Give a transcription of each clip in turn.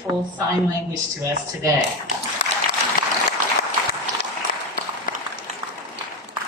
beautiful sign language to us today.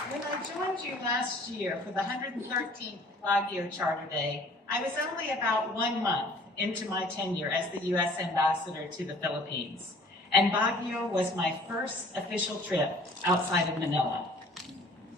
When I joined you last year for the 113th Baguio Charter Day, I was only about 1 month into my tenure as the U.S. Ambassador to the Philippines, and Baguio was my first official trip outside of Manila.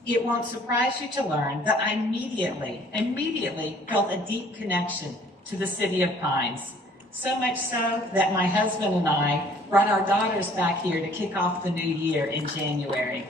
It won't surprise you to learn that I immediately felt a deep connection to the city of Pines, so much so that my husband and I brought our daughters back here to kick off the new year in January.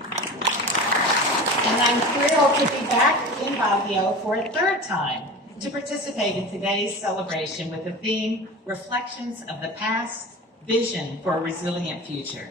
And I'm thrilled to be back in Baguio for a third time to participate in today's celebration with the theme, Reflections of the Past, Vision for a Resilient Future.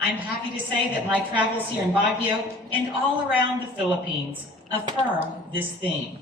I'm happy to say that my travels here in Baguio and all around the Philippines affirm this theme.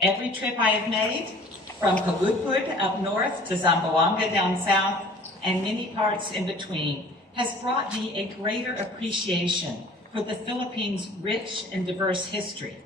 Every trip I have made, from Pagudpud up north to Zamboanga down south, and many parts in between, has brought me a greater appreciation for the Philippines' rich and diverse history.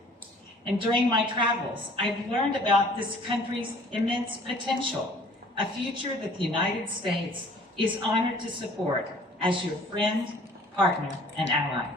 And during my travels, I've learned about this country's immense potential, a future that the United States is honored to support as your friend, partner, and ally.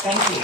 Thank you.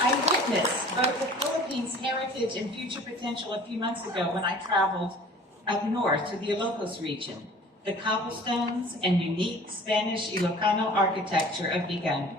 I witnessed both the Philippines' heritage and future potential a few months ago when I traveled up north to the Ilocos region. The cobblestones and unique Spanish Ilocano architecture of Bigan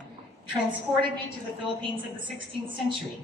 transported me to the Philippines of the 16th century,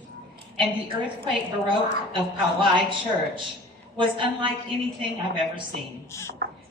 and the earthquake Baroque of Pauay Church was unlike anything I've ever seen.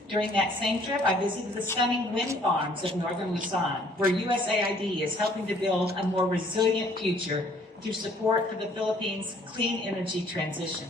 During that same trip, I visited the stunning wind farms of northern Luzon, where USAID is helping to build a more resilient future through support for the Philippines' clean energy transition.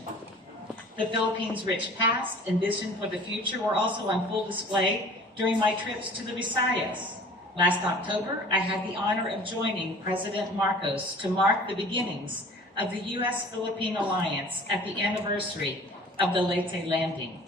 The Philippines' rich past and vision for the future were also on full display during my trips to the Visayas. Last October, I had the honor of joining President Marcos to mark the beginnings of the U.S.-Philippine alliance at the anniversary of the Leyte landing.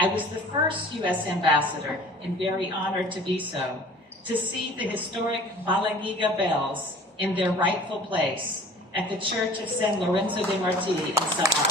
I was the first U.S. ambassador, and very honored to be so, to see the historic Balagiga bells in their rightful place at the Church of San Lorenzo de Marti in Samar.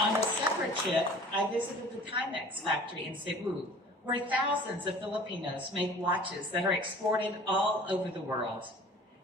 On a separate trip, I visited the Timex factory in Cebu, where thousands of Filipinos make watches that are exported all over the world.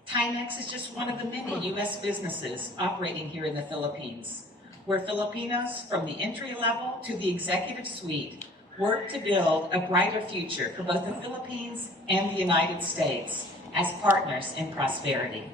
Timex is just one of the many U.S. businesses operating here in the Philippines, where Filipinos from the entry level to the executive suite work to build a brighter future for both the Philippines and the United States as partners in prosperity.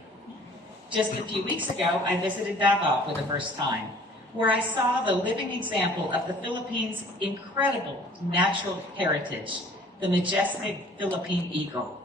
Just a few weeks ago, I visited Davao for the first time, where I saw the living example of the Philippines' incredible natural heritage, the majestic Philippine eagle.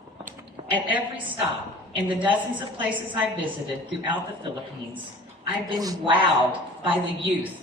At every stop, in the dozens of places I visited throughout the Philippines, I've been wowed by the youth,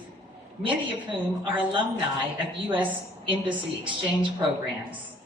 many of whom are alumni of U.S. Embassy exchange programs.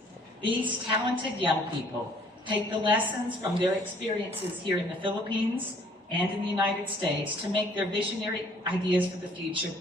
These talented young people take the lessons from their experiences here in the Philippines and in the United States to make their visionary ideas for the future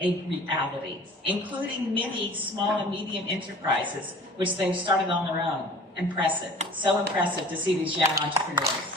a reality, including many small and medium enterprises, which they've started on their own. Impressive, so impressive to see these young entrepreneurs.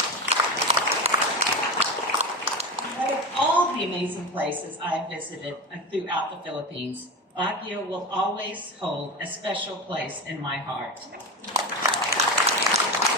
But of all the amazing places I have visited throughout the Philippines, Baguio will always hold a special place in my heart.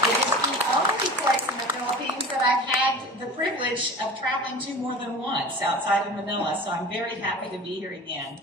It is the only place in the Philippines that I've had the privilege of traveling to more than once outside of Manila, so I'm very happy to be here again.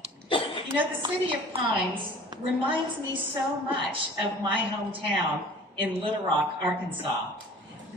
You know, the city of Pines reminds me so much of my hometown in Little Rock, Arkansas.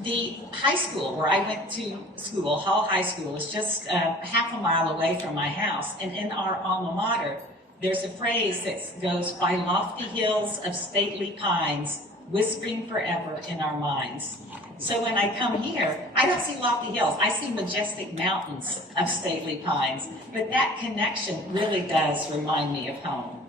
The high school where I went to school, Hall High School, is just half a mile away from my house, and in our alma mater, there's a phrase that goes, "By lofty hills of stately pines, whispering forever in our minds." So when I come here, I don't see lofty hills. I see majestic mountains of stately pines. But that connection really does remind me of home.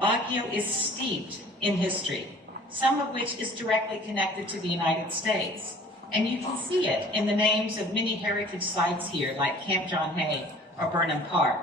Baguio is steeped in history, some of which is directly connected to the United States. And you can see it in the names of many heritage sites here, like Camp John Hay or Burnham Park.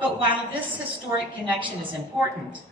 But while this historic connection is important,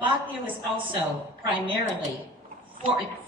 Baguio is also primarily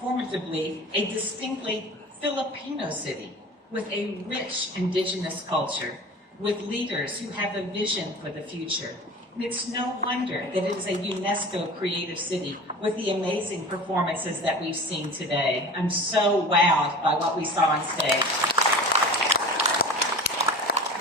formatively a distinctly Filipino city with a rich indigenous culture with leaders who have a vision for the future. And it's no wonder that it is a UNESCO creative city with the amazing performances that we've seen today. I'm so wowed by what we saw on stage.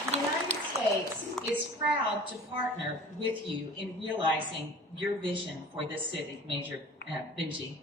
The United States is proud to partner with you in realizing your vision for this city, Major Benji.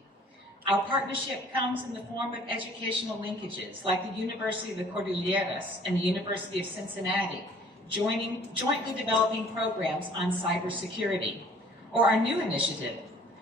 Our partnership comes in the form of educational linkages like the University of the Cordilleras and the University of Cincinnati, jointly developing programs on cybersecurity, or our new initiative,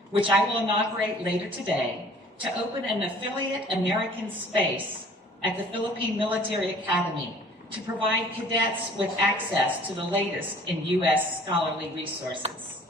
which I will inaugurate later today, to open an affiliate American space at the Philippine Military Academy to provide cadets with access to the latest in U.S. scholarly resources.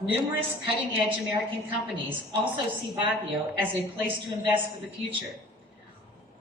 Numerous cutting-edge American companies also see Baguio as a place to invest for the future.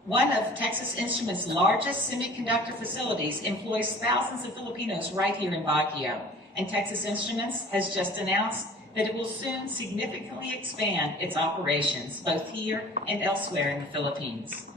One of Texas Instruments' largest semiconductor facilities employs thousands of Filipinos right here in Baguio, and Texas Instruments has just announced that it will soon significantly expand its operations, both here and elsewhere in the Philippines.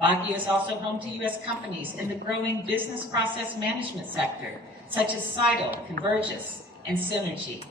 Baguio is also home to U.S. companies in the growing business process management sector, such as Seidel, Convergys, and Synergy.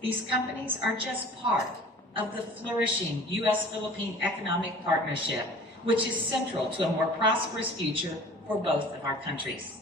These companies are just part of the flourishing U.S.-Philippine economic partnership, which is central to a more prosperous future for both of our countries.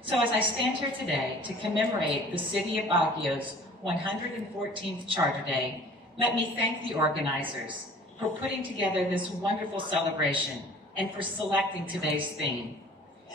So as I stand here today to commemorate the City of Baguio's 114th Charter Day, let me thank the organizers for putting together this wonderful celebration and for selecting today's theme.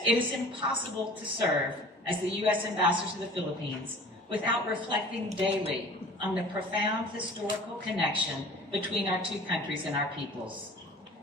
It is impossible to serve as the U.S. Ambassador to the Philippines without reflecting daily on the profound historical connection between our two countries and our peoples.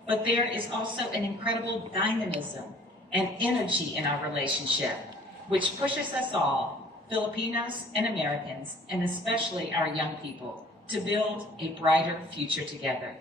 But there is also an incredible dynamism and energy in our relationship, which pushes us all, Filipinos and Americans, and especially our young people, to build a brighter future together.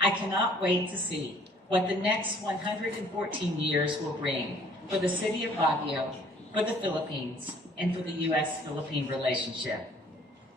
I cannot wait to see what the next 114 years will bring for the city of Baguio, for the Philippines, and for the U.S.-Philippine relationship.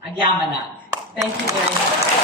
Agyamanap. Thank you very much.